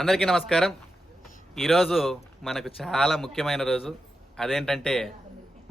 అందరికీ నమస్కారం. ఈరోజు మనకు చాలా ముఖ్యమైన రోజు. అదేంటంటే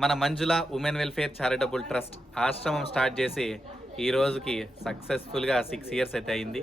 మన మంజుల ఉమెన్ వెల్ఫేర్ చారిటబుల్ ట్రస్ట్ ఆశ్రమం స్టార్ట్ చేసి ఈ రోజుకి సక్సెస్ఫుల్గా 6 ఇయర్స్ అయితే అయింది.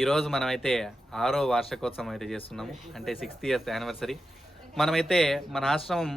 ఈరోజు మనమైతే 6వ వార్షికోత్సవం అయితే చేస్తున్నాము, అంటే 6th ఇయర్స్ యానివర్సరీ. మనమైతే మన ఆశ్రమం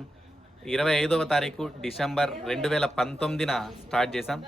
25వ తారీఖు డిసెంబర్ 2019న స్టార్ట్ చేసాం.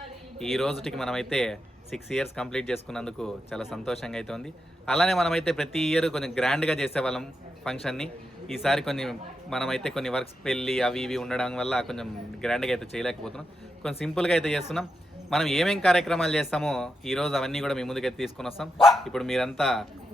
ఈ రోజుకి మనమైతే 6 ఇయర్స్ కంప్లీట్ చేసుకున్నందుకు చాలా సంతోషంగా అయితే ఉంది. అలానే మనమైతే ప్రతి ఇయర్ కొంచెం గ్రాండ్గా చేసేవాళ్ళం ఫంక్షన్ని. ఈసారి మనమైతే కొన్ని వర్క్స్ పెళ్ళి అవి ఇవి ఉండడం వల్ల కొంచెం గ్రాండ్గా అయితే చేయలేకపోతున్నాం. కొంచెం సింపుల్గా అయితే చేస్తున్నాం. మనం ఏమేం కార్యక్రమాలు చేస్తామో ఈరోజు అవన్నీ కూడా మీ ముందుకైతే తీసుకొని వస్తాం. ఇప్పుడు మీరంతా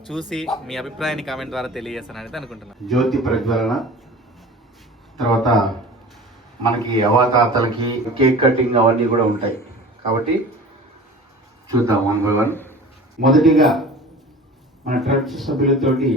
చూసి మీ అభిప్రాయాన్ని కామెంట్ ద్వారా తెలియజేస్తానని అనుకుంటున్నాను. జ్యోతి ప్రజ్వలన తర్వాత మనకి అవాతాతలకి కేక్ కటింగ్ అవన్నీ కూడా ఉంటాయి కాబట్టి చూద్దాం 1 by 1. మొదటిగా మన ట్రస్ట్ సభ్యులతోటి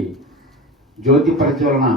జ్యోతి ప్రజ్వలన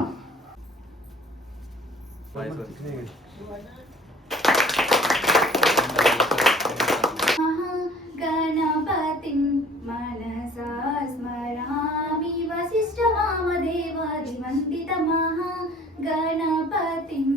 గణపతిం మనసా స్మరామి వశిష్ఠ వామదేవాది వందిత మహా గణపతిం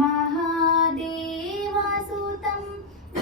మహాదేవసుతం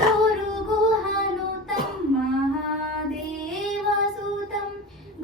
గురుగుహనుతం మహాదేవసుతం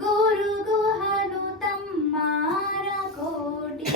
గురుగుహనుతం మారకోటి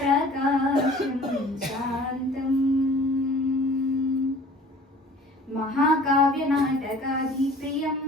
ప్రకాశం శాంతం మహాకావ్యనాటకాధిప్రియం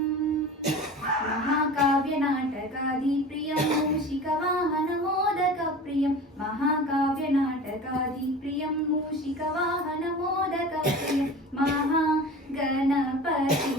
మహాకావ్యనాటకాధిప్రియం మూషికవాహనమోదకప్రియం మహాకావ్యనాటకాధిప్రియం మూషికవాహనమోదకప్రియం మహాగణపతి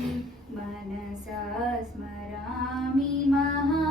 మనసా స్మరామి మహాగణపతిం.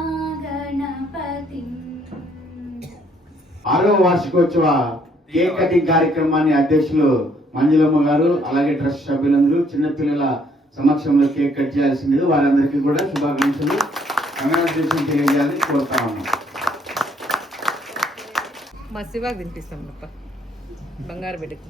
6వ వార్షికోత్సవ కేక్ కటింగ్ కార్యక్రమాన్ని అధ్యక్షులు మంజులమ్మ గారు అలాగే ట్రస్ట్ సభ్యులందరూ చిన్నపిల్లల సమక్షంలో కేక్ కట్ చేయాల్సింది. వారందరికీ కూడా శుభాకాంక్షలు కంగ్రాచులేషన్ తెలియజేయాలని కోరుతా ఉన్నాం. మా శివాకి తినిపిస్తాం బంగారు బిడ్డకి.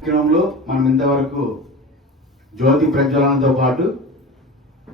కార్యక్రమంలో మనం ఇంతవరకు జ్యోతి ప్రజ్వలనతో పాటు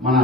మన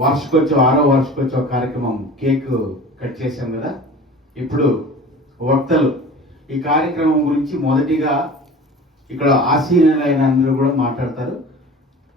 వార్షికోత్సవ 6వ వార్షికోత్సవ కార్యక్రమం కేక్ కట్ చేశాం కదా. ఇప్పుడు వక్తలు ఈ కార్యక్రమం గురించి మొదటిగా ఇక్కడ ఆసీనులైన అందరూ కూడా మాట్లాడతారు.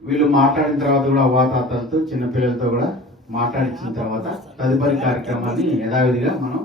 వీళ్ళు మాట్లాడిన తర్వాత కూడా అవ్వాతాతలతో చిన్నపిల్లలతో కూడా మాట్లాడించిన తర్వాత తదుపరి కార్యక్రమాన్ని యథావిధిగా మనం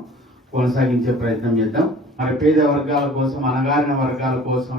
కొనసాగించే ప్రయత్నం చేద్దాం. మరి పేద వర్గాల కోసం, అణగారిన వర్గాల కోసం,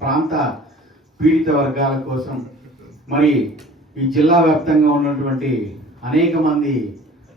ప్రాంత పీడిత వర్గాల కోసం, మరి ఈ జిల్లా వ్యాప్తంగా ఉన్నటువంటి అనేక మంది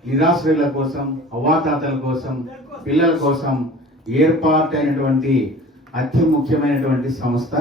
నిరాశ్రయుల కోసం, అవ్వాతాతల కోసం, పిల్లల కోసం ఏర్పాటైనటువంటి అతి ముఖ్యమైనటువంటి సంస్థ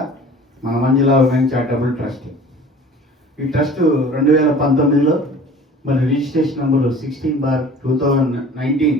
మన మంజుల ఉమెన్ చారిటబుల్ ట్రస్ట్. ఈ ట్రస్ట్ 2019లో మరి రిజిస్ట్రేషన్ నెంబర్ 16/2019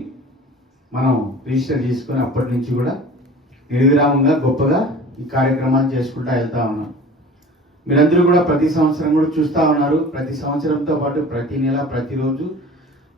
మనం రిజిస్టర్ చేసుకుని అప్పటి నుంచి కూడా నిర్విరామంగా గొప్పగా ఈ కార్యక్రమాలు చేసుకుంటూ వెళ్తా ఉన్నాం. మీరందరూ కూడా ప్రతి సంవత్సరం కూడా చూస్తూ ఉన్నారు. ప్రతి సంవత్సరంతో పాటు ప్రతి నెల ప్రతిరోజు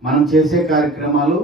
మనం చేసే కార్యక్రమాలు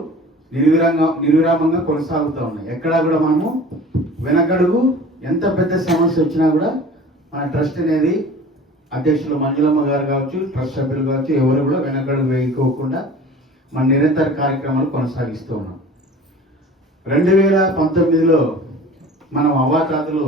నిర్విరామంగా కొనసాగుతూ ఉన్నాయి. ఎక్కడా కూడా మనము వెనకడుగు, ఎంత పెద్ద సమస్య వచ్చినా కూడా మన ట్రస్ట్ అనేది అధ్యక్షులు మంజులమ్మ గారు కావచ్చు, ట్రస్ట్ సభ్యులు కావచ్చు, ఎవరు కూడా వెనకడుగు వేయకోకుండా మన నిరంతర కార్యక్రమాలు కొనసాగిస్తూ ఉన్నాం. 2019లో మనం అవ్వాతాతలు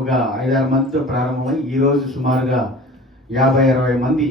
ఒక 5-6 మందితో ప్రారంభమై ఈరోజు సుమారుగా 50-60 మంది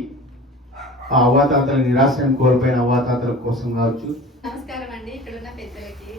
ఆ అవ్వాతాతల నిరాశ్రయం కోల్పోయిన అవ్వాతాతల కోసం కావచ్చు. నమస్కారం అండి. ఇక్కడున్న పెద్దలకి,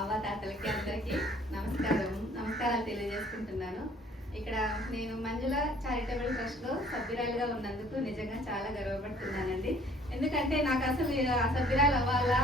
అవ్వాతాతలకి అందరికీ నమస్కారాలు తెలియజేసుకుంటున్నాను. ఇక్కడ నేను మంజుల చారిటబుల్ ట్రస్ట్లో సభ్యురాలుగా ఉన్నందుకు నిజంగా చాలా గర్వపడుతున్నానండి. ఎందుకంటే నాకు అసలు సభ్యురాలు అవ్వాలా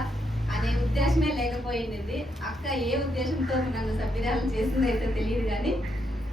అనే ఉద్దేశమే లేకపోయింది. అక్క ఏ ఉద్దేశంతో నన్ను సభ్యురాలు చేసిందైతే తెలియదు, కానీ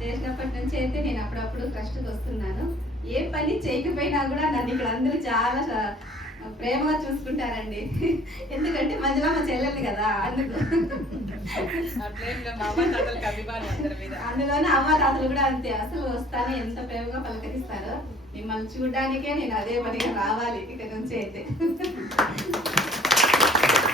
చేసినప్పటి నుంచి అయితే నేను అప్పుడప్పుడు ట్రస్ట్కి వస్తున్నాను. ఏ పని చేయకపోయినా కూడా నన్ను ఇక్కడ అందరూ చాలా ప్రేమగా చూసుకుంటారండి. ఎందుకంటే మధ్యలో మా చెల్లెలు కదా, అందులోనే అవ్వాతాతలు కూడా అంతే. అసలు వస్తానే ఎంత ప్రేమగా పలకరిస్తారో. మిమ్మల్ని చూడడానికే నేను అదే పనిగా రావాలి ఇక్కడ నుంచి అయితే.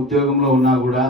ఉద్యోగంలో ఉన్నా కూడా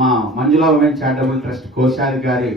మా మంజుల ఉమెన్ చారిటబుల్ ట్రస్ట్ కోశాధికారి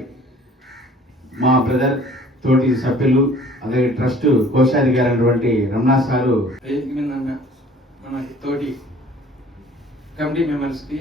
మా బ్రదర్ తోటి సభ్యులు అలాగే ట్రస్ట్ కోశాధికారి అయినటువంటి రమణ సారు, వేదిక మీద ఉన్న మన తోటి కమిటీ మెంబర్స్కి,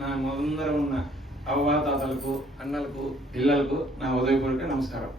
నా ముందర ఉన్న అవ్వాతాతలకు, అన్నలకు, పిల్లలకు నా ఉదయపూర్వక నమస్కారం.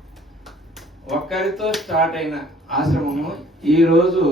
ఒక్కరితో స్టార్ట్ అయిన ఆశ్రమము ఈరోజు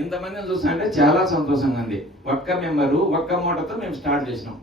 ఇంతమందిని చూస్తుంటే చాలా సంతోషంగా ఉంది. ఒక్క మెంబరు, ఒక్క మూటతో మేము స్టార్ట్ చేసినాం.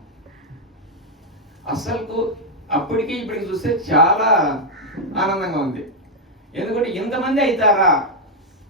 అసలుకు అప్పటికి ఇప్పటికి చూస్తే చాలా ఆనందంగా ఉంది. ఎందుకంటే ఇంతమంది అవుతారా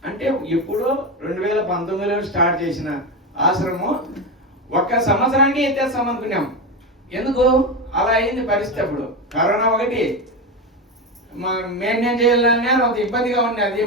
అంటే ఎప్పుడో 2019లో స్టార్ట్ చేసిన ఆశ్రమం ఒక్క సంవత్సరానికి ఎత్తేస్తాం అనుకున్నాం. ఎందుకు అలా అయింది పరిస్థితి? అప్పుడు కరోనా ఒకటి మెయింటైన్ చేయాలనే అంత ఇబ్బందిగా ఉన్నది.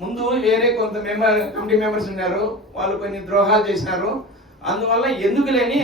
ముందు వేరే కొంత కమిటీ మెంబర్స్ ఉన్నారు, వాళ్ళు కొన్ని ద్రోహాలు చేసినారు. అందువల్ల ఎందుకు లేని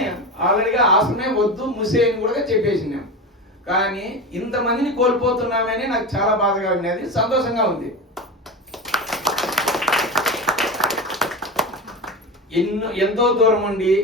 ఆల్రెడీగా ఆశ్రమే వద్దు మూసేయని కూడా చెప్పేసినాం. కానీ ఇంతమందిని కోల్పోతున్నామని నాకు చాలా బాధగా ఉన్నది, సంతోషంగా ఉంది. ఎంతో దూరం ఉండి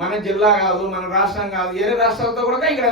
మన జిల్లా కాదు, మన రాష్ట్రం కాదు, వేరే రాష్ట్రాలతో కూడా ఇక్కడ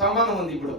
సంబంధం ఉంది. ఇప్పుడు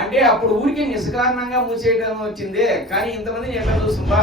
అంటే అప్పుడు ఊరికి నిష్కారణంగా మూసేయడం వచ్చింది. కానీ ఇంతమందిని ఎట్లా చూస్తుందా,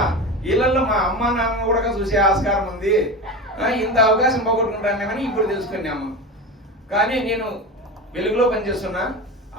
ఇళ్లలో మా అమ్మ నాన్న కూడా చూసే ఆస్కారం ఉంది. ఇంత అవకాశం పోగొట్టుకుంటానేమని ఇప్పుడు తెలుసుకున్నాము. కానీ నేను వెలుగులో పనిచేస్తున్నా,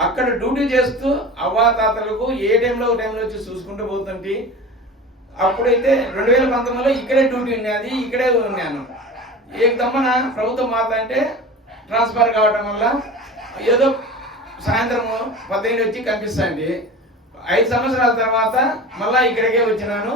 అక్కడ డ్యూటీ చేస్తూ అవ్వాతాతలకు ఏ టైంలో వచ్చి చూసుకుంటూ పోతుంటే, అప్పుడైతే 2019లో ఇక్కడే డ్యూటీ ఉన్నది, ఇక్కడే ఉన్నాను. ఏకదమ్మన ప్రభుత్వం మాట అంటే ట్రాన్స్ఫర్ కావడం వల్ల ఏదో సాయంత్రం 15 వచ్చి కనిపిస్తాండి. 5 సంవత్సరాల తర్వాత మళ్ళా ఇక్కడికే వచ్చినాను.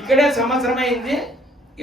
ఇక్కడే సంవత్సరం అయింది.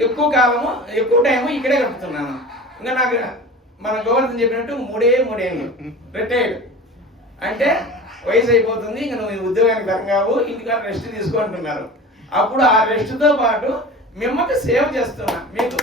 ఎక్కువ కాలము, ఎక్కువ టైము ఇక్కడే గడుపుతున్నాను. ఇంకా నాకు మన గవర్నర్ చెప్పినట్టు 3 ఏళ్ళు రిటైర్డ్ అంటే వయసు అయిపోతుంది. ఇంకా నువ్వు ఉద్యోగానికి దొరకావు, ఇంటికాడ రెస్ట్ తీసుకుంటున్నారు. అప్పుడు ఆ రెస్ట్తో పాటు మిమ్మల్ని సేవ్ చేస్తున్నా. మీకు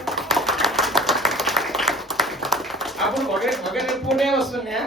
అప్పుడు ఒకరి పూటే వస్తున్నా,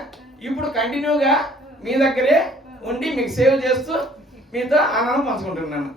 ఇప్పుడు కంటిన్యూగా మీ దగ్గరే ఉండి మీకు సేవ్ చేస్తూ మీతో ఆనందం పంచుకుంటున్నాను.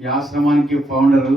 ఈ ఆశ్రమానికి ఫౌండరు,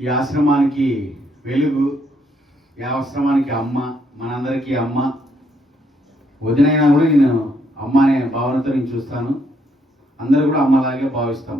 ఈ ఆశ్రమానికి వెలుగు, ఈ ఆశ్రమానికి అమ్మ, మనందరికీ అమ్మ. వదినైనా కూడా నేను అమ్మ అనే భావనతో నేను చూస్తాను. అందరూ కూడా అమ్మలాగే భావిస్తాం.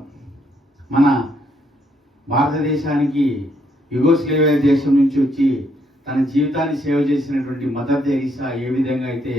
మన భారతదేశానికి యుగోస్లేవియా దేశం నుంచి వచ్చి తన జీవితాన్ని సేవ చేసినటువంటి మదర్ తెరీసా ఏ విధంగా అయితే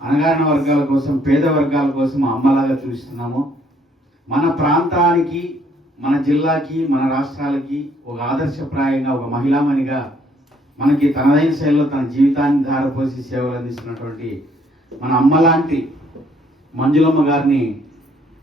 అణగారిన వర్గాల కోసం, పేద వర్గాల కోసం అమ్మలాగా చూస్తున్నామో, మన ప్రాంతానికి, మన జిల్లాకి, మన రాష్ట్రాలకి ఒక ఆదర్శప్రాయంగా, ఒక మహిళామణిగా మనకి తనదైన శైలిలో తన జీవితాన్ని ధారపోసి సేవలు అందిస్తున్నటువంటి మన అమ్మలాంటి మంజులమ్మ గారిని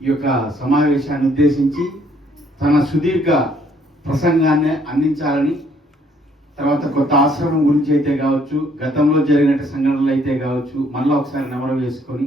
ఈ యొక్క సమావేశాన్ని ఉద్దేశించి తన సుదీర్ఘ ప్రసంగాన్ని అందించాలని, తర్వాత కొత్త ఆశ్రమం గురించి అయితే కావచ్చు, గతంలో జరిగిన సంఘటనలు అయితే కావచ్చు, మళ్ళీ ఒకసారి నెమరు వేసుకొని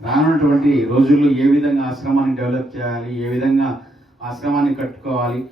రానున్నటువంటి రోజుల్లో ఏ విధంగా ఆశ్రమాన్ని డెవలప్ చేయాలి, ఏ విధంగా ఆశ్రమాన్ని కట్టుకోవాలి,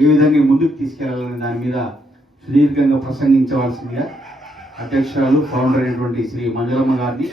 ఏ విధంగా ముందుకు తీసుకెళ్లాలనే దాని మీద సుదీర్ఘంగా ప్రసంగించవలసిందిగా అధ్యక్షురాలు, ఫౌండర్ అయినటువంటి శ్రీ మంజులమ్మ గారిని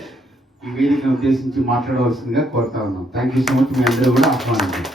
ఈ వేదికను ఉద్దేశించి మాట్లాడవలసిందిగా కోరుతా ఉన్నాం. Thank you so much. మీ అందరూ కూడా ఆహ్వానించారు.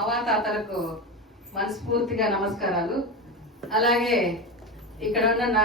అవాతాతలకు మనస్ఫూర్తిగా నమస్కారాలు. అలాగే ఇక్కడ ఉన్న నా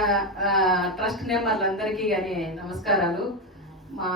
ట్రస్ట్ మెంబర్లందరికీ కానీ నమస్కారాలు, మా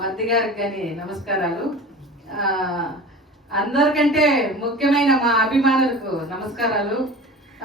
మద్ది గారికి కానీ నమస్కారాలు, అందరికంటే ముఖ్యమైన మా అభిమానులకు నమస్కారాలు.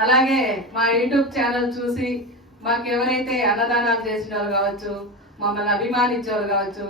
అలాగే మా యూట్యూబ్ ఛానల్ చూసి మాకు ఎవరైతే అన్నదానాలు చేసిన వాళ్ళు కావచ్చు, మమ్మల్ని అభిమానించేవాళ్ళు కావచ్చు,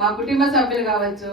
మా కుటుంబ సభ్యులు కావచ్చు,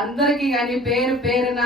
అందరికీ కానీ పేరు పేరున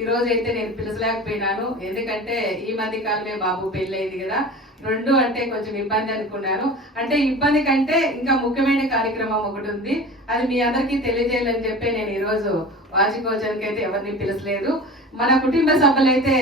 ఈరోజు అయితే నేను పిలచలేకపోయినాను. ఎందుకంటే ఈ మధ్య కాలమే బాబు పెళ్ళయింది కదా, 2 అంటే కొంచెం ఇబ్బంది అనుకున్నాను. అంటే ఇబ్బంది కంటే ఇంకా ముఖ్యమైన కార్యక్రమం ఒకటి ఉంది, అది మీ అందరికీ తెలియజేయాలని చెప్పి నేను ఈరోజు వార్షికోత్సవానికి అయితే ఎవరిని పిలచలేదు. మన కుటుంబ సభ్యులైతే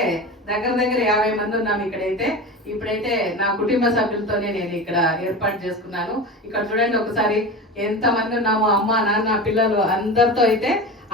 దగ్గర 50 మంది ఉన్నాము ఇక్కడైతే. ఇప్పుడైతే నా కుటుంబ సభ్యులతోనే నేను ఇక్కడ ఏర్పాటు చేసుకున్నాను. ఇక్కడ చూడండి ఒకసారి ఎంత మంది ఉన్నామో, అమ్మ నాన్న పిల్లలు అందరితో అయితే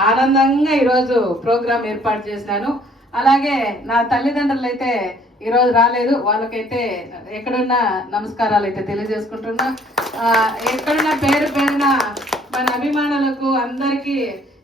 ఆనందంగా ఈరోజు ప్రోగ్రాం ఏర్పాటు చేసినాను. అలాగే నా తల్లిదండ్రులు అయితే ఈరోజు రాలేదు, వాళ్ళకైతే ఎక్కడున్నా నమస్కారాలు అయితే తెలియజేసుకుంటున్నా. ఎక్కడున్న పేరు పేరున మన అభిమానులకు అందరికీ,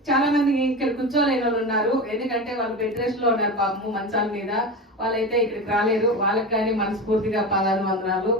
చాలా మంది ఇక్కడ కూర్చోలేని వాళ్ళు ఉన్నారు, ఎందుకంటే వాళ్ళు బెడ్ రెస్ట్ లో ఉన్నారు పాపము మంచాల మీద, వాళ్ళైతే ఇక్కడికి రాలేరు. వాళ్ళకి కానీ మనస్ఫూర్తిగా 10 వందనాలు.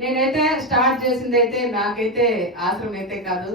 నేనైతే స్టార్ట్ చేసింది అయితే నాకైతే ఆశ్రమం అయితే కాదు.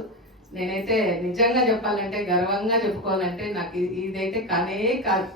నేనైతే నిజంగా చెప్పాలంటే గర్వంగా చెప్పుకోవాలంటే నాకు ఇదైతే కానే కాదు.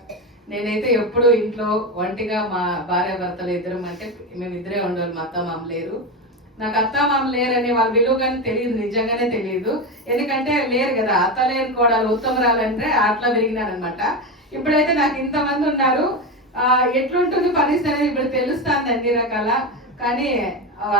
నేనైతే ఎప్పుడు ఇంట్లో ఒంటిగా మా భార్య భర్తలు ఇద్దరం, అంటే మేము ఇద్దరే ఉండేవాళ్ళు, మా అత్త మామ లేరు. నాకు అత్త మామ లేరని వాళ్ళ విలువ కానీ తెలియదు, నిజంగానే తెలియదు. ఎందుకంటే లేరు కదా, అత్త లేని కోడలు ఉత్తమరాలంటే అట్లా పెరిగినానమాట. ఇప్పుడైతే నాకు ఇంతమంది ఉన్నారు. ఎట్లుంటుంది పరిస్థితి అనేది ఇప్పుడు తెలుస్తుంది అన్ని రకాల. కానీ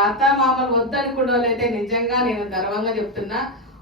అత్త మామలు వద్దనుకున్న వాళ్ళు అయితే నిజంగా నేను గర్వంగా చెప్తున్నా,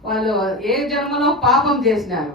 వాళ్ళు ఏ జన్మలో పాపం చేసినారు,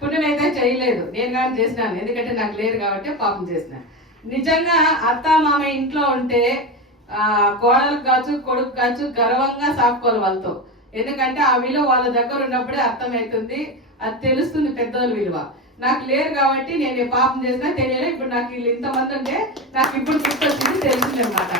పుణ్యం అయితే చేయలేదు. నేను కానీ చేసినాను, ఎందుకంటే నాకు లేరు కాబట్టి పాపం చేసిన. నిజంగా అత్త మామ ఇంట్లో ఉంటే కోడలకు కావచ్చు కొడుకు కావచ్చు గర్వంగా సాపుకోవాలి వాళ్ళతో. ఎందుకంటే ఆ విలువ వాళ్ళ దగ్గర ఉన్నప్పుడే అర్థమవుతుంది, అది తెలుస్తుంది పెద్దోళ్ళ విలువ. నాకు లేరు కాబట్టి నేను పాపం చేసినా తెలియలేదు. ఇప్పుడు నాకు వీళ్ళు ఇంతమంది ఉంటే నాకు ఇప్పుడు గుర్తొచ్చింది, తెలిసింది అనమాట.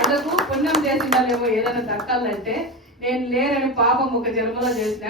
అందుకు పుణ్యం చేసిండాలేమో ఏదైనా దక్కాలంటే నేను లేరని పాపం ఒక జన్మలో చేసిన,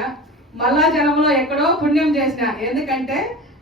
మళ్ళా జన్మలో ఎక్కడో పుణ్యం చేసిన. ఎందుకంటే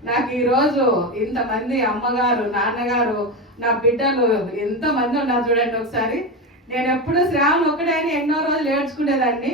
నాకు ఈరోజు ఇంతమంది అమ్మగారు నాన్నగారు నా బిడ్డలు ఎంతమంది ఉన్నారు చూడండి ఒకసారి. నేను ఎప్పుడు శ్రావణ ఒక్కడైనా ఎన్నో రోజులు ఏడ్చుకునేదాన్ని.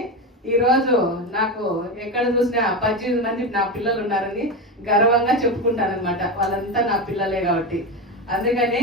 ఈరోజు నాకు ఎక్కడ చూసినా 18 మంది నా పిల్లలు ఉన్నారని గర్వంగా చెప్పుకుంటాను అనమాట. వాళ్ళంతా నా పిల్లలే కాబట్టి. అందుకని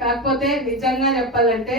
కాకపోతే నిజంగా చెప్పాలంటే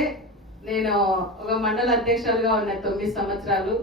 నేను ఒక మండల అధ్యక్షులుగా ఉన్న 9 సంవత్సరాలు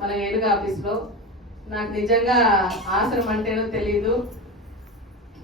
మన ఏనుగు ఆఫీస్లో. నాకు నిజంగా ఆశ్రమం అంటేనో తెలియదు,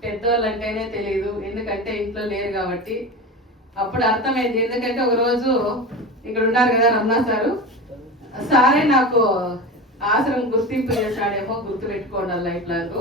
పెద్దోళ్ళు అంటేనే తెలియదు, ఎందుకంటే ఇంట్లో లేరు కాబట్టి. అప్పుడు అర్థమైంది. ఎందుకంటే ఒకరోజు ఇక్కడ ఉన్నారు కదా రమణ సారే నాకు ఆశ్రమం గుర్తింపు చేశాడేమో, గుర్తు పెట్టుకోండి లైఫ్ లాంగ్.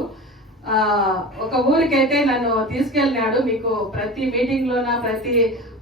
ఒక ఊరికైతే నన్ను తీసుకెళ్ళినాడు. మీకు ప్రతి మీటింగ్లోన ప్రతి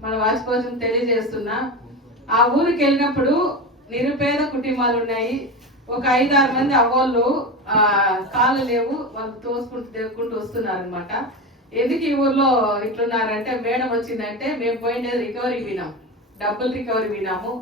మన వార్షికోత్సవం తెలియజేస్తున్నా. ఆ ఊరికి వెళ్ళినప్పుడు నిరుపేద కుటుంబాలు ఉన్నాయి. ఒక 5-6 మంది అవ్వోళ్ళు కాళ్ళు లేవు, వాళ్ళు తోసుకుంటూ తిరుగుకుంటూ వస్తున్నారు అనమాట. ఎందుకు ఈ ఊర్లో ఇట్లున్నారంటే మేడం వచ్చిందంటే మేము పోయినది రికవరీ వినాం, డబ్బులు రికవరీ వినాము.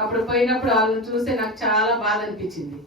అప్పుడు పోయినప్పుడు వాళ్ళని చూస్తే నాకు చాలా బాధ అనిపించింది.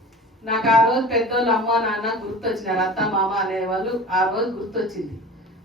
నాకు ఆ రోజు పెద్దోళ్ళు అమ్మ నాన్న గుర్తొచ్చినారు, అత్త మామ అనేవాళ్ళు ఆ రోజు గుర్తొచ్చింది.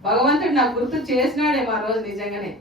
భగవంతుడు నాకు గుర్తు చేసినాడేమో ఆ రోజు నిజంగానే.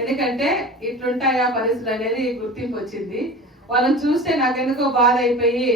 ఎందుకంటే ఇట్లుంటాయా పరిస్థితులు అనేది గుర్తింపు వచ్చింది. వాళ్ళని చూస్తే నాకెందుకో బాధ అయిపోయి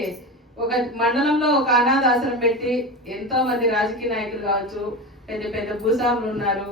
ఒక మండలంలో ఒక అనాథాశ్రమం పెట్టి ఎంతో మంది రాజకీయ నాయకులు కావచ్చు, పెద్ద పెద్ద భూస్వాములు ఉన్నారు.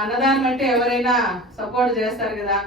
అన్నదానం అంటే ఎవరైనా సపోర్ట్ చేస్తారు కదా.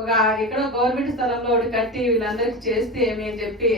ఒక ఇక్కడ గవర్నమెంట్ స్థలంలో ఒకటి కట్టి వీళ్ళందరికీ చేస్తే ఏమి అని చెప్పి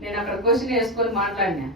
నేను అక్కడ క్వశ్చన్ వేసుకొని మాట్లాడినా.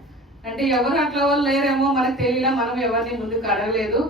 అంటే ఎవరు అట్లా వాళ్ళు లేరేమో మనకు తెలియలా, మనం ఎవరిని ముందుకు అడగలేదు.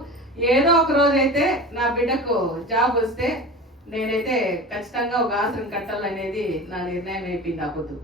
ఏదో ఒక రోజు అయితే నా బిడ్డకు జాబ్ వస్తే నేనైతే ఖచ్చితంగా ఒక ఆశ్రమం కట్టాలనేది నా నిర్ణయం అయిపోయింది. అప్పుడు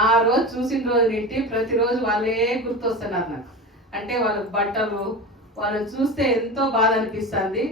ఆ రోజు చూసిన రోజు నుండి ప్రతిరోజు వాళ్ళే గుర్తొస్తున్నారు నాకు. అంటే వాళ్ళకి బట్టలు వాళ్ళని చూస్తే ఎంతో బాధ అనిపిస్తుంది.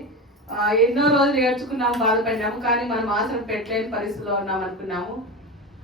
ఎన్నో రోజులు ఏడ్చుకున్నాము, బాధపడినాము, కానీ మనం ఆశ్రమం పెట్టలేని పరిస్థితిలో ఉన్నాం అనుకున్నాము.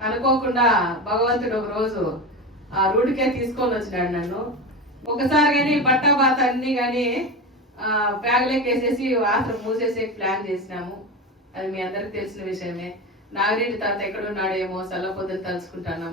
అనుకోకుండా భగవంతుడు ఒక రోజు ఆ రూట్కే తీసుకొని వచ్చినాడు నన్ను. ఒకసారి కానీ బట్ట బాత అన్ని కానీ బ్యాగ్లోకి వేసేసి ఆశ్రమం మూసేసే ప్లాన్ చేసినాము. అది మీ అందరికి తెలిసిన విషయమే. నాగిరెడ్డి తాత ఎక్కడున్నాడేమో సల్లపొద్దున తలుచుకుంటాను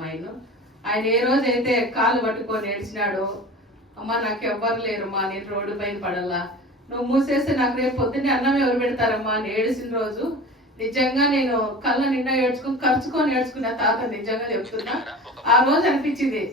ఆయన ఏ రోజు అయితే కాళ్ళు పట్టుకొని ఏడ్చినాడో, అమ్మ నాకు ఎవ్వరు లేరమ్మా, నేను రోడ్డు పైన పడల్లా, నువ్వు మూసేస్తే నాకు రేపు పొద్దున్నే అన్నం ఎవరు పెడతారమ్మా అని ఏడిసిన రోజు నిజంగా నేను కళ్ళ నిండా ఖర్చుకొని ఏడ్చుకున్న తాత. నిజంగా చెప్తున్నా, ఆ రోజు అనిపించింది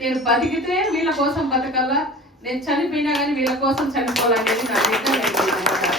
నేను బతికితే వీళ్ళ కోసం బతకల్లా, నేను చనిపోయినా కానీ వీళ్ళ కోసం చనిపోవాలనేది నా నిజంగా.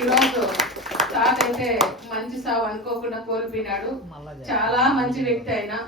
ఈరోజు తాత అయితే మంచి సావు అనుకోకుండా కోల్పోయినాడు. చాలా మంచి వ్యక్తి అయినా.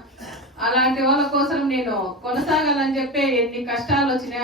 అలాంటి వాళ్ళ కోసం నేను కొనసాగాలని చెప్పి ఎన్ని కష్టాలు వచ్చినా,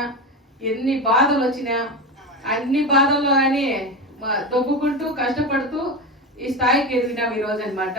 ఎన్ని బాధలు వచ్చినా, అన్ని బాధల్లో కానీ దొబ్బుకుంటూ కష్టపడుతూ ఈ స్థాయికి ఎదిగినాం ఈరోజు అనమాట.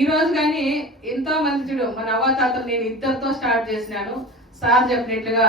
ఈరోజు కానీ ఎంతో మంది చూడు, మన అవ్వతాతలు నేను ఇద్దరితో స్టార్ట్ చేసినాను. సార్ చెప్పినట్లుగా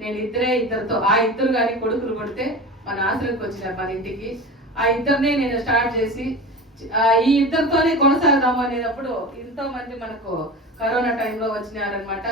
నేను ఇద్దరితో, ఆ ఇద్దరు కానీ కొడుకులు కొడితే మన ఆశ్రమకి వచ్చినారు మన ఇంటికి. ఆ ఇద్దరినే నేను స్టార్ట్ చేసి ఈ ఇద్దరితోనే కొనసాగుదాము అనేటప్పుడు ఎంతో మంది మనకు కరోనా టైంలో వచ్చినారనమాట.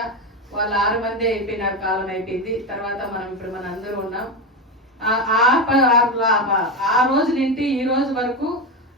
వాళ్ళు 6 మంది అయిపోయినారు, కాలం అయిపోయింది. తర్వాత మనం ఇప్పుడు మన అందరూ ఉన్నాం. ఆ రోజు నుండి ఈ రోజు వరకు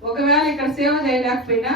ఒకవేళ ఇక్కడ సేవ చేయలేకపోయినా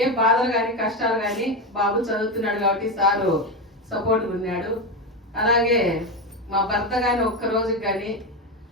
ఏ బాధలు కానీ కష్టాలు కానీ బాబు చదువుతున్నాడు కాబట్టి సారు సపోర్ట్ ఉన్నాడు. అలాగే మా భర్త కానీ ఒక్కరోజు కానీ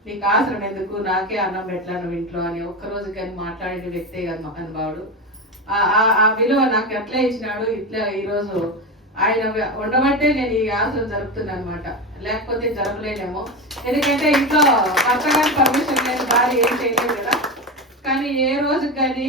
నీకు ఆశ్రమం ఎందుకు, నాకే అన్నం పెట్టాను ఇంట్లో అని ఒక్కరోజు కానీ మాట్లాడే వ్యక్తే కదా మహానుభావుడు. ఆ విలువ నాకు ఎట్లా ఇచ్చినాడు, ఇట్లా ఈరోజు ఆయన ఉండబట్టే నేను ఈ ఆశలు జరుపుతున్నాను అనమాట. లేకపోతే జరపలేనేమో, ఎందుకంటే ఇంట్లో భర్త గారి పర్మిషన్ లేదు, భార్య ఏం చేయలేదు కదా. కానీ ఏ రోజు కానీ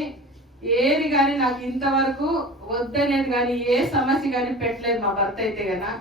ఏది కానీ నాకు ఇంతవరకు వద్దనేది కానీ ఏ సమస్య కానీ పెట్టలేదు మా భర్త అయితే కదా.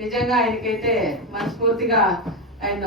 నిజంగా ఆయనకైతే మనస్ఫూర్తిగా ఆయన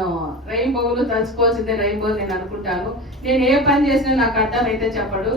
రెయిన్బోలు తలుచుకోవాల్సిందే రెయిన్బోలు నేను అనుకుంటాను. నేను ఏ పని చేసినా నాకు అడ్డం అయితే చెప్పడు.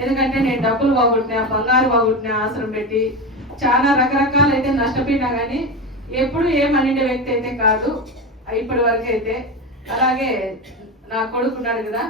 ఎందుకంటే నేను డబ్బులు బాగుంటున్నా, బంగారు బాగుంటున్నా ఆశ్రమం పెట్టి చాలా రకరకాలు అయితే నష్టపోయినా కానీ ఎప్పుడు ఏమనిండే వ్యక్తి అయితే కాదు ఇప్పటి వరకు అయితే. అలాగే నా కొడుకున్నాడు కదా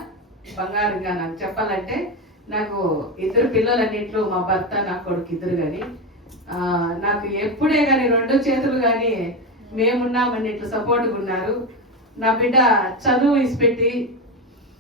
బంగారుగా, నాకు చెప్పాలంటే నాకు 2 పిల్లలన్నింటిలో మా భర్త నా కొడుకు 2 కానీ నాకు ఎప్పుడే కానీ 2 చేతులు కానీ మేమున్నామన్నిట్లు సపోర్ట్గా ఉన్నారు. నా బిడ్డ చదువు ఇసిపెట్టి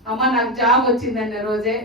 అమ్మ నాకు జాబ్ వచ్చిందన్న రోజే,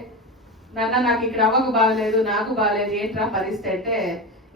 నాన్న నాకు ఇక్కడ అవ్వకు బాగలేదు, నాకు బాగలేదు, ఏంట్రా పరిస్థితి అంటే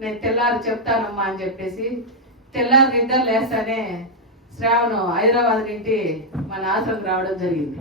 నేను తెల్లారు చెప్తానమ్మా అని చెప్పేసి తెల్లారు నిద్ర లేస్తానే శ్రావణం హైదరాబాద్ నుండి మన ఆశ్రమం రావడం జరిగింది.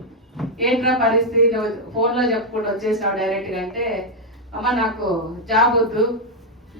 ఏంట్రా పరిస్థితి, నువ్వు ఫోన్లో చెప్పుకుంటూ వచ్చేసినావు డైరెక్ట్గా అంటే, అమ్మ నాకు జాబ్ వద్దు,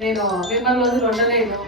నేను మిమ్మల్ని రోజులు ఉండలేను,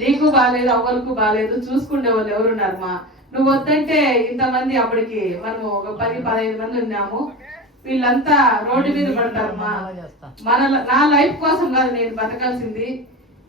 నీకు బాగాలేదు అవ్వలకు బాగాలేదు, చూసుకునే వాళ్ళు ఎవరున్నారమ్మా, నువ్వు వద్దంటే ఇంతమంది అప్పటికి మనము ఒక 10-15 మంది ఉన్నాము, వీళ్ళంతా రోడ్డు మీద పడతారమ్మా. నా లైఫ్ కోసం కాదు నేను బతకాల్సింది,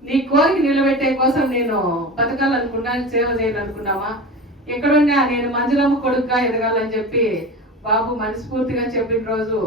నీ కోరిక నిలబెట్టే కోసం నేను బతకాలనుకున్నాను, సేవ చేయాలనుకున్నామా. ఎక్కడున్నా నేను మంజులమ్మ కొడుకుగా ఎదగాలని చెప్పి బాబు మనస్ఫూర్తిగా చెప్పిన రోజు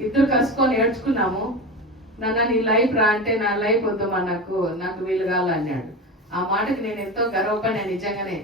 2 కలుసుకొని ఏడ్చుకున్నాము. నాన్న నీ లైఫ్ రా అంటే నా లైఫ్ వద్దమ్మా, నాకు వీలు కావాలన్నాడు. ఆ మాటకి నేను ఎంతో గర్వపడినా. నిజంగానే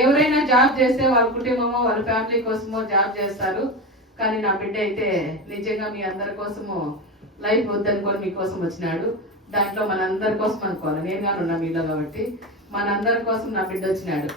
ఎవరైనా జాబ్ చేస్తే వాళ్ళ కుటుంబమో వాళ్ళ ఫ్యామిలీ కోసమో జాబ్ చేస్తారు, కానీ నా బిడ్డ అయితే నిజంగా మీ అందరి కోసము లైఫ్ వద్దనుకొని మీకోసం వచ్చినాడు. దాంట్లో మనందరి కోసం అనుకోవాలి, నేను కానీ ఉన్నా మీలో కాబట్టి మనందరి కోసం నా బిడ్డ వచ్చినాడు.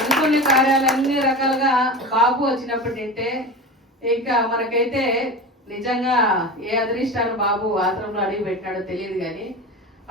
అనుకునే కార్యాలన్నీ రకాలుగా బాబు వచ్చినప్పుడు తింటే ఇంకా మనకైతే నిజంగా ఏ అదృష్టాన్ని బాబు ఆశ్రమంలో అడిగి పెట్టినాడో తెలియదు. కానీ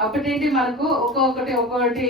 అప్పటింటి మనకు ఒక్కొక్కటి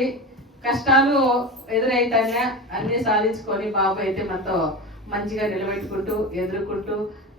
కష్టాలు ఎదురైతేనే అన్ని సాధించుకొని బాబు అయితే మనతో మంచిగా నిలబెట్టుకుంటూ ఎదుర్కొంటూ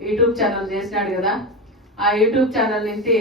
యూట్యూబ్ ఛానల్ చేసినాడు కదా. ఆ యూట్యూబ్ ఛానల్ నుంచి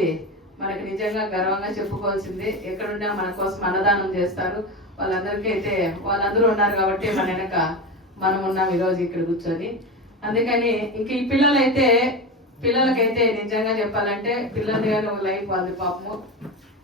మనకి నిజంగా గర్వంగా చెప్పుకోవాల్సిందే. ఎక్కడున్నా మన కోసం అన్నదానం చేస్తారు, వాళ్ళందరికీ అయితే వాళ్ళందరూ ఉన్నారు కాబట్టి మన వెనక మనం ఉన్నాం ఈరోజు ఇక్కడ కూర్చొని. అందుకని ఇంక ఈ పిల్లలకైతే నిజంగా చెప్పాలంటే పిల్లలది కానీ ఒక లైఫ్ వాళ్ళది పాపము.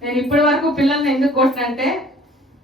నేను ఇప్పటి వరకు పిల్లల్ని ఎందుకు కొట్టినంటే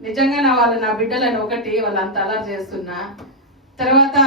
నిజంగా నా బిడ్డలని ఒకటి వాళ్ళు అంత అలర్ చేస్తున్నా. తర్వాత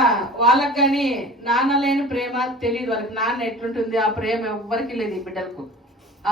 వాళ్ళకి కానీ నాన్న లేని ప్రేమ తెలియదు, వాళ్ళకి నాన్న ఎట్లుంటుంది ఆ ప్రేమ ఎవ్వరికి లేదు. ఈ బిడ్డలకు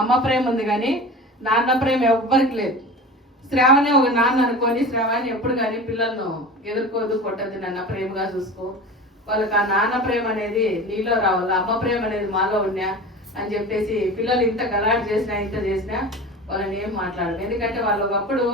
అమ్మ ప్రేమ ఉంది కానీ నాన్న ప్రేమ ఎవ్వరికి లేదు. శ్రావణి ఒక నాన్న అనుకొని శ్రావణి ఎప్పుడు కానీ పిల్లలను ఎదుర్కోదు, కొట్టద్దు, నాన్న ప్రేమగా చూసుకో, వాళ్ళకి ఆ నాన్న ప్రేమ అనేది నీలో రావాలి, అమ్మ ప్రేమ అనేది మాలో ఉన్నా అని చెప్పేసి పిల్లలు ఇంత గలాట్ చేసినా ఇంత చేసినా వాళ్ళని ఏం మాట్లాడదు. ఎందుకంటే వాళ్ళు ఒకప్పుడు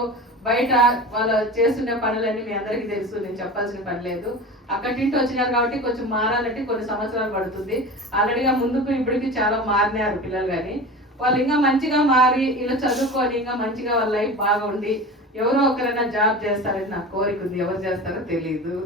బయట వాళ్ళు చేస్తున్న పనులన్నీ మీ అందరికీ తెలుసు, నేను చెప్పాల్సిన పని లేదు. అక్కడి నుంచి వచ్చినారు కాబట్టి కొంచెం మారాలంటే కొన్ని సంవత్సరాలు పడుతుంది. ఆల్రెడీగా ముందుకు ఇప్పటికి చాలా మారినారు పిల్లలు. కానీ వాళ్ళు ఇంకా మంచిగా మారి ఇలా చదువుకొని ఇంకా మంచిగా వాళ్ళ లైఫ్ బాగుండి ఎవరో ఒకరైనా జాబ్ చేస్తారని నాకు కోరిక ఉంది. ఎవరు చేస్తారో తెలియదు,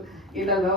ఇళ్ళలో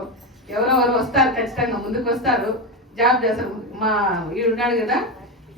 ఎవరో వస్తారు, ఖచ్చితంగా ముందుకు వస్తారు, జాబ్ చేస్తారు. మా వీడు ఉన్నాడు కదా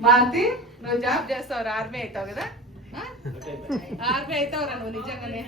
మారుతి, నువ్వు జాబ్ చేస్తావు, ఆర్మీ అవుతావు కదా, ఆర్మీ అవుతావురా నువ్వు నిజంగానే.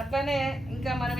అట్లనే ఇంకా మనం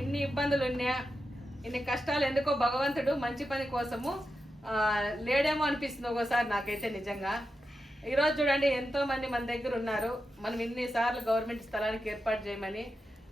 ఇన్ని ఇబ్బందులు ఉన్నా, ఇన్ని కష్టాలు ఎందుకో భగవంతుడు మంచి పని కోసము లేడేమో అనిపిస్తుంది ఒకసారి నాకైతే నిజంగా. ఈరోజు చూడండి ఎంతో మంది మన దగ్గర ఉన్నారు. మనం ఇన్నిసార్లు గవర్నమెంట్ స్థలానికి ఏర్పాటు చేయమని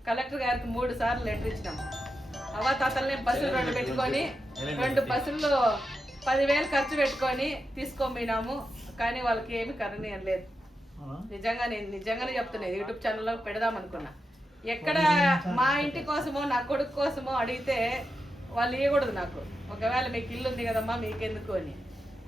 కలెక్టర్ గారికి 3 సార్లు లెటర్ ఇచ్చినాం. అవతాతల్ని బస్సులు 2 పెట్టుకొని 2 బస్సుల్లో 10,000 ఖర్చు పెట్టుకొని తీసుకోపోయినాము. కానీ వాళ్ళకి ఏమి కరణీయం లేదు. నేను నిజంగానే చెప్తున్నా, యూట్యూబ్ ఛానల్లో పెడదాం అనుకున్నా. ఎక్కడ మా ఇంటి కోసమో నా కొడుకు కోసమో అడిగితే వాళ్ళు ఇవ్వకూడదు నాకు. ఒకవేళ మీకు ఇల్లు ఉంది కదమ్మా మీకెందుకు అని.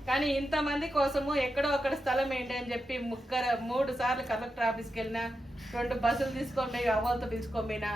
కానీ ఇంతమంది కోసము ఎక్కడో అక్కడ స్థలం ఏంటి అని చెప్పి 3 సార్లు కలెక్టర్ ఆఫీస్కి వెళ్ళినా, 2 బస్సులు తీసుకొని పోయి అవ్వలతో పిలుచుకొని పోయినా,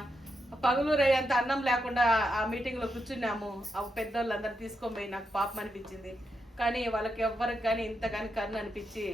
పగులూరు అయ్యేంత అన్నం లేకుండా ఆ మీటింగ్లో కూర్చున్నాము. ఆ పెద్దోళ్ళందరూ తీసుకొని పోయి నాకు పాపం అనిపించింది. కానీ వాళ్ళకి ఎవ్వరికి కానీ ఇంత కానీ కన్ను అనిపించి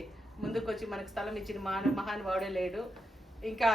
ముందుకు వచ్చి మనకు స్థలం ఇచ్చిన మహానుభావుడే లేడు. ఇంకా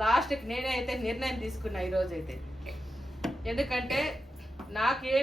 లాస్ట్కి నేనే అయితే నిర్ణయం తీసుకున్నా ఈరోజైతే. ఎందుకంటే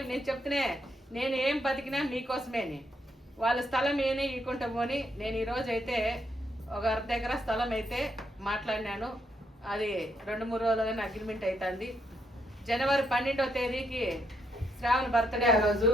నేను చెప్తేనే నేను ఏం బతికినా మీకోసమేని. వాళ్ళ స్థలం ఏని ఇవ్వకుండా పోని నేను ఈరోజు అయితే ఒక అర్ధ ఎకరా స్థలం అయితే మాట్లాడినాను. అది 2-3 రోజులుగానే అగ్రిమెంట్ అవుతుంది. జనవరి 12వ తేదీకి శ్రావణ్ బర్త్డే. ఆ రోజు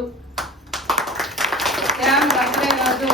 శ్రావణ్ బర్త్డే రోజు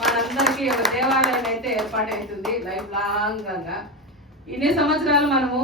మనందరికీ ఒక దేవాలయం అయితే ఏర్పాటు అవుతుంది లైఫ్ లాంగ్గా. ఇన్ని సంవత్సరాలు మనము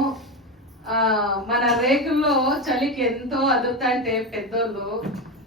మన రేకుల్లో చలికి ఎంతో అదురుతా అంటే పెద్దోళ్ళు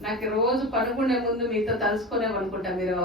నాకు రోజు పనుకునే ముందు మీతో తలుసుకునే పనుకుంటా. మీరు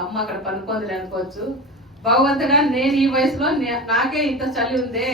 అమ్మ అక్కడ పనుకోంది అనుకోవచ్చు. భగవంతుడా, నేను ఈ వయసులో నాకే ఇంత చలి ఉందే,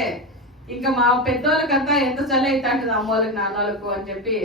ఇంకా మా పెద్దోళ్ళకంతా ఎంత చలి అవుతా ఉంటుంది అమ్మోళ్ళకి నాన్నోళ్ళకు అని చెప్పి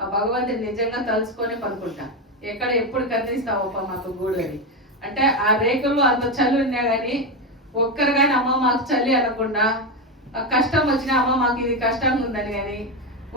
ఆ భగవంతుని నిజంగా తలుసుకొని పనుకుంటా. ఎక్కడ ఎప్పుడు కనిపిస్తావప్ప మాకు గూడు అని. అంటే ఆ రేకుల్లో అంత చలి ఉన్నా కానీ ఒక్కరు కానీ అమ్మ మాకు చలి అనకుండా, కష్టం వచ్చినా అమ్మ మాకు ఇది కష్టంగా ఉందని కానీ,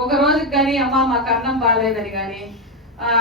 ఒక రోజుకి కానీ అమ్మ మాకు అన్నం బాగాలేదని కానీ,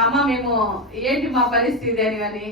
అమ్మ మేము ఏంటి మా పరిస్థితి అని కానీ,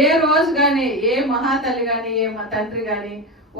ఏ రోజు కానీ ఏ మహాతల్లి కానీ ఏ మా తండ్రి కానీ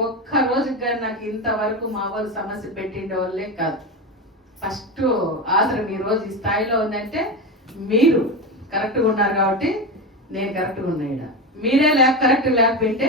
ఒక్క రోజుకి కానీ నాకు ఇంతవరకు మా వాళ్ళు సమస్య పెట్టిండే వాళ్ళే కాదు. ఫస్ట్ ఆసరం ఈ రోజు ఈ స్థాయిలో ఉందంటే మీరు కరెక్ట్గా ఉన్నారు కాబట్టి నేను కరెక్ట్గా ఉన్నా. మీరే కరెక్ట్ లేకపోతే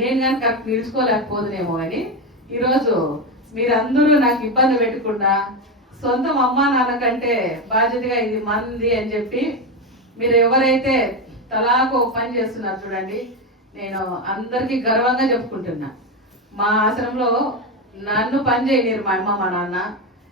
నేను కానీ కరెక్ట్ నిలుచుకోలేకపోదునేమో కానీ ఈరోజు మీరందరూ నాకు ఇబ్బంది పెట్టకుండా సొంతం అమ్మా నాన్న కంటే బాధ్యతగా ఇది మంది అని చెప్పి మీరు ఎవరైతే తలాకు పని చేస్తున్నారు చూడండి, నేను అందరికీ గర్వంగా చెప్పుకుంటున్నా. మా ఆశ్రమంలో నన్ను పని చేయలేరు మా అమ్మ మా నాన్న.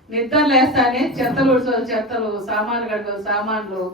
నిద్ర లేస్తానే చెత్తలు ఉడిసోలు చెత్తలు, సామాన్లు గడుపులు సామాన్లు,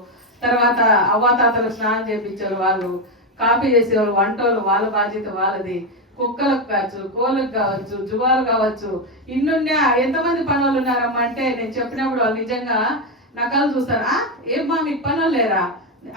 తర్వాత అవ్వాతాతలు స్నానం చేయించారు వాళ్ళు, కాఫీ చేసేవాళ్ళు, వంటలు వాళ్ళ బాధ్యత వాళ్ళది, కుక్కలకు కావచ్చు, కోళ్ళకు కావచ్చు, జువాలు కావచ్చు, ఇన్నున్నా ఎంతమంది పనులు ఉన్నారమ్మా అంటే నేను చెప్పినప్పుడు వాళ్ళు నిజంగా నకలు చూస్తారు. ఏమ్మా మీకు పనులు లేరా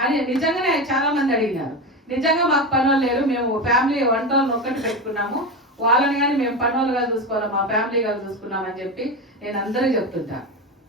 అని నిజంగానే చాలా మంది అడిగినారు. నిజంగా మాకు పనులు లేరు, మేము ఫ్యామిలీ వంటలు ఒక్కటి పెట్టుకున్నాము, వాళ్ళని కానీ మేము పనులుగా చూసుకోవాలి, మా ఫ్యామిలీగా చూసుకున్నామని చెప్పి నేను అందరికీ చెప్తుంటా.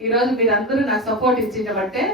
ఈరోజు మీరందరూ నాకు సపోర్ట్ ఇచ్చిండబట్టే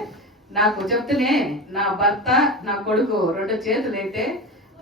నాకు చెప్తేనే నా భర్త నా కొడుకు 2 చేతులు అయితే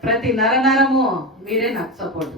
ప్రతి నరనరము మీరే నాకు సపోర్ట్.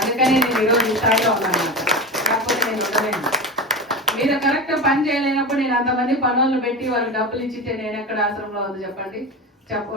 అందుకని నేను ఈరోజు ఈ స్థాయిలో ఉన్నాను. కాకపోతే నేను ఉండలేను. మీరు కరెక్ట్ పని చేయలేనప్పుడు నేను అంతమంది పనులు పెట్టి వాళ్ళకి డబ్బులు ఇచ్చితే నేను ఎక్కడ ఆశ్రమంలో ఉంది చెప్పండి?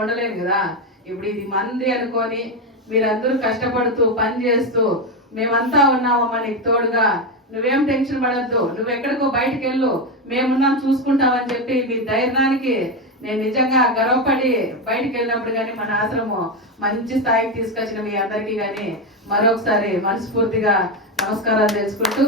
ఉండలేను కదా. ఇప్పుడు ఇది మంది అనుకొని మీరందరూ కష్టపడుతూ పని చేస్తూ మేమంతా ఉన్నామమ్మా నీకు తోడుగా, నువ్వేం టెన్షన్ పడద్దు, నువ్వు ఎక్కడికో బయటకు వెళ్ళు, మేమున్నాం చూసుకుంటామని చెప్పి మీ ధైర్యానికి నేను నిజంగా గర్వపడి బయటకు వెళ్ళినప్పుడు కానీ మన ఆశ్రమం మంచి స్థాయికి తీసుకొచ్చిన మీ అందరికీ కానీ మరొకసారి మనస్ఫూర్తిగా నమస్కారాలు తెలుసుకుంటూ